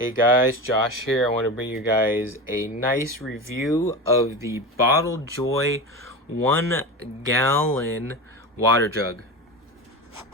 Hey guys, Josh here. I want to bring you guys a nice review of the Bottle Joy 1 gallon water jug.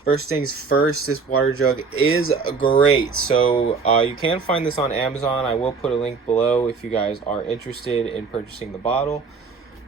First things first, this water jug is great. So you can find this on Amazon. I will put a link below if you guys are interested in purchasing the bottle.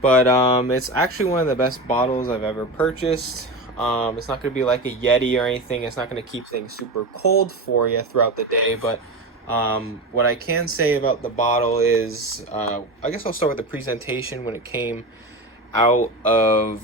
But it's actually one of the best bottles I've ever purchased. It's not going to be like a Yeti or anything. It's not going to keep things super cold for you throughout the day. But what I can say about the bottle is, I guess I'll start with the presentation. When it came out of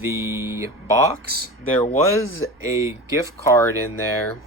the box, there was a gift card in there,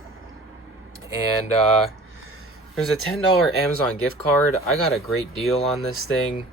and there's a $10 Amazon gift card. I got a great deal on this thing.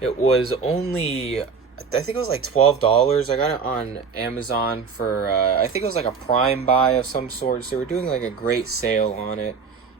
It was only, I think it was like $12. I got it on Amazon for, I think it was like a Prime buy of some sort. So they were doing like a great sale on it.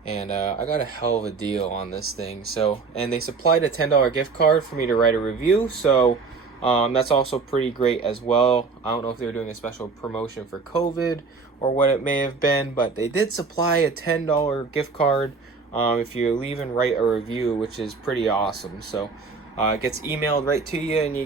And I got a hell of a deal on this thing. So, and they supplied a $10 gift card for me to write a review. So that's also pretty great as well. I don't know if they were doing a special promotion for COVID or what it may have been, but they did supply a $10 gift card if you leave and write a review, which is pretty awesome. So it gets emailed right to you, and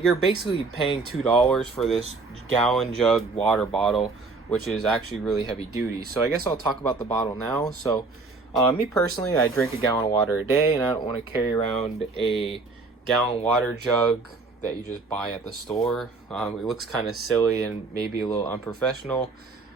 you're basically paying $2 for this gallon jug water bottle, which is actually really heavy duty. So I guess I'll talk about the bottle now. So me personally, I drink a gallon of water a day, and I don't want to carry around a gallon water jug that you just buy at the store. It looks kind of silly and maybe a little unprofessional.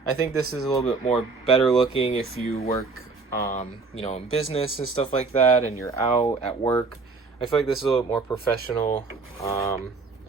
I think this is a little bit more better looking if you work in business and stuff like that, and you're out at work. I feel like this is a little bit more professional.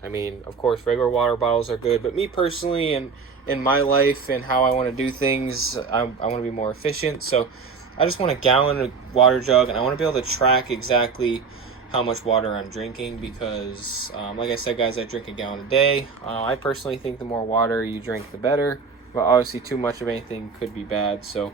I mean, of course, regular water bottles are good, but me personally, and in my life and how I want to do things, I want to be more efficient. So I just want a gallon of water jug, and I want to be able to track exactly how much water I'm drinking because, like I said, guys, I drink a gallon a day. I personally think the more water you drink, the better. But obviously, too much of anything could be bad. So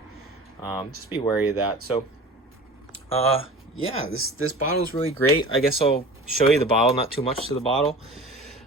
just be wary of that. So yeah, this bottle is really great. I guess I'll show you the bottle, not too much to the bottle.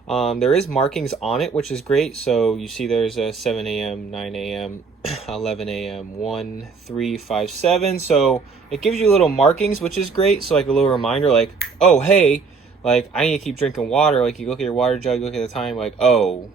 There is markings on it, which is great. So you see there's a 7 a.m., 9 a.m., 11 a.m., 1, 3, 5, 7. So it gives you little markings, which is great. So like a little reminder, like, oh, hey, like I need to keep drinking water. Like you look at your water jug, look at the time, like, oh,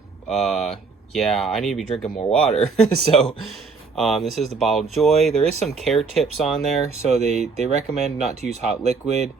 yeah, I need to be drinking more water. So this is the Bottle Joy. There is some care tips on there. So they recommend not to use hot liquid.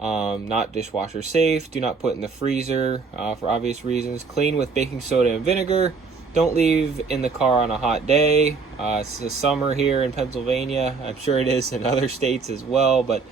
Not dishwasher safe. Do not put in the freezer for obvious reasons. Clean with baking soda and vinegar. Don't leave in the car on a hot day. It's the summer here in Pennsylvania. I'm sure it is in other states as well, but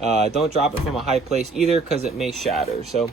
don't drop it from a high place either because it may shatter. So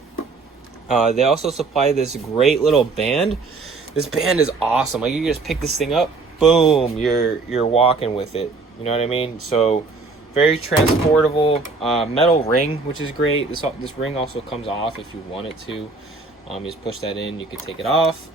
they also supply this great little band. This band is awesome. Like you just pick this thing up, boom, you're walking with it. You know what I mean? So very transportable. Metal ring, which is great. This ring also comes off if you want it to. You just push that in, you can take it off.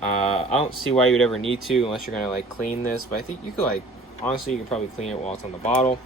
I don't see why you would ever need to unless you're gonna like clean this, but I think you could honestly you could probably clean it while it's on the bottle.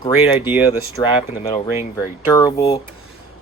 Great idea. The strap and the metal ring, very durable.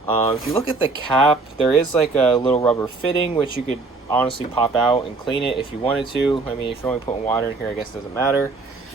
If you look at the cap, there is like a little rubber fitting which you could honestly pop out and clean it if you wanted to. I mean, if you're only putting water in here, I guess it doesn't matter.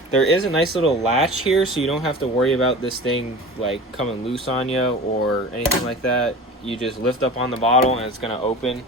There is a nice little latch here, so you don't have to worry about this thing like coming loose on you or anything like that. You just lift up on the bottle and it's gonna open.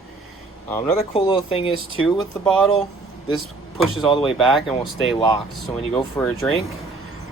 Another cool little thing is too with the bottle, this pushes all the way back and will stay locked. So when you go for a drink,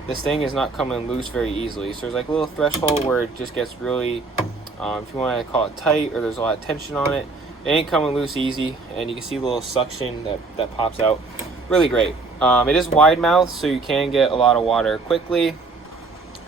this thing is not coming loose very easily. So there's like a little threshold where it just gets really, if you want to call it tight or there's a lot of tension on it, it ain't coming loose easy. And you can see a little suction that pops out. Really great. It is wide mouth, so you can get a lot of water quickly.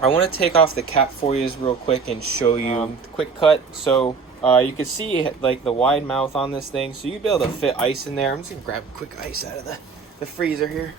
I want to take off the cap for you real quick and show you the quick cut. So you can see like the wide mouth on this thing, so you'd be able to fit ice in there. I'm just gonna grab a quick ice out of the freezer here.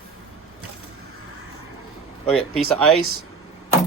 Okay, piece of ice,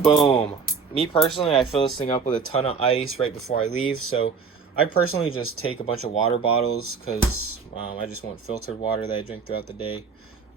boom. Me personally, I fill this thing up with a ton of ice right before I leave. So I personally just take a bunch of water bottles because I just want filtered water that I drink throughout the day.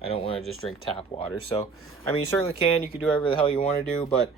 I don't want to just drink tap water. So, I mean, you certainly can. You can do whatever the hell you want to do. But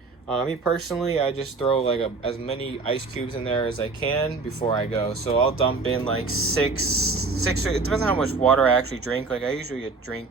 me personally, I just throw like as many ice cubes in there as I can before I go. So I'll dump in like six. It depends on how much water I actually drink. Like I usually drink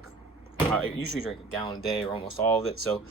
a gallon a day or almost all of it. So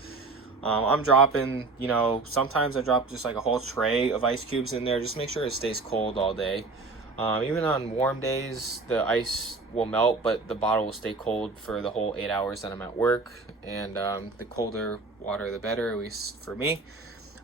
I'm dropping, you know, sometimes I drop just like a whole tray of ice cubes in there. Just make sure it stays cold all day. Even on warm days, the ice will melt, but the bottle will stay cold for the whole 8 hours that I'm at work. And the colder water, the better, at least for me.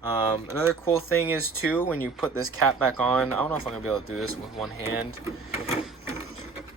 Another cool thing is too, when you put this cap back on, I don't know if I'm gonna be able to do this with one hand.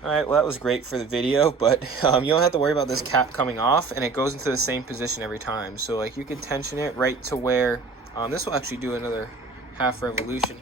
Alright, well that was great for the video, but you don't have to worry about this cap coming off, and it goes into the same position every time. So like you can tension it right to where, this will actually do another half revolution.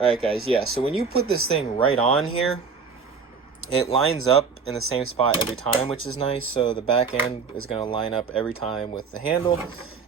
Alright guys, yeah, so when you put this thing right on here, it lines up in the same spot every time, which is nice. So the back end is going to line up every time with the handle.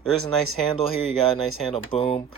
There's a nice handle here. You got a nice handle. Boom.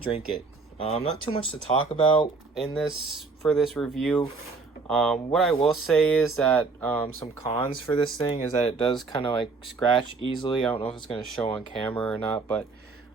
Drink it. Not too much to talk about in this for this review. What I will say is that some cons for this thing is that it does kind of like scratch easily. I don't know if it's going to show on camera or not, but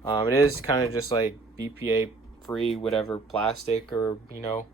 it is kind of just like BPA free, whatever, plastic, or you know.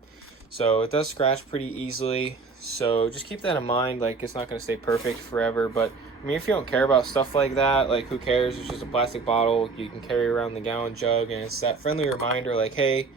So it does scratch pretty easily, so just keep that in mind. Like, it's not going to stay perfect forever, but I mean, if you don't care about stuff like that, like, who cares? It's just a plastic bottle. You can carry around the gallon jug, and it's that friendly reminder, like, hey,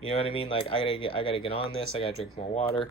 you know what I mean? Like, I gotta get on this. I gotta drink more water.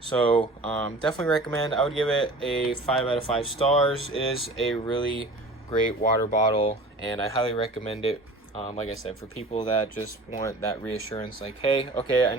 So definitely recommend. I would give it a 5 out of 5 stars. It is a really great water bottle, and I highly recommend it. Like I said, for people that just want that reassurance, like, hey, okay, I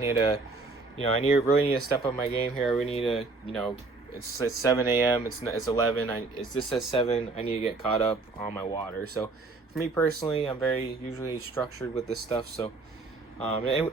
really need to step up my game here. We need to, you know, it's 7 a.m. It's 11. This says 7. I need to get caught up on my water. So for me personally, I'm very usually structured with this stuff. So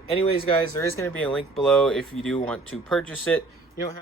anyways, guys, there is going to be a link below if you do want to purchase it. You don't have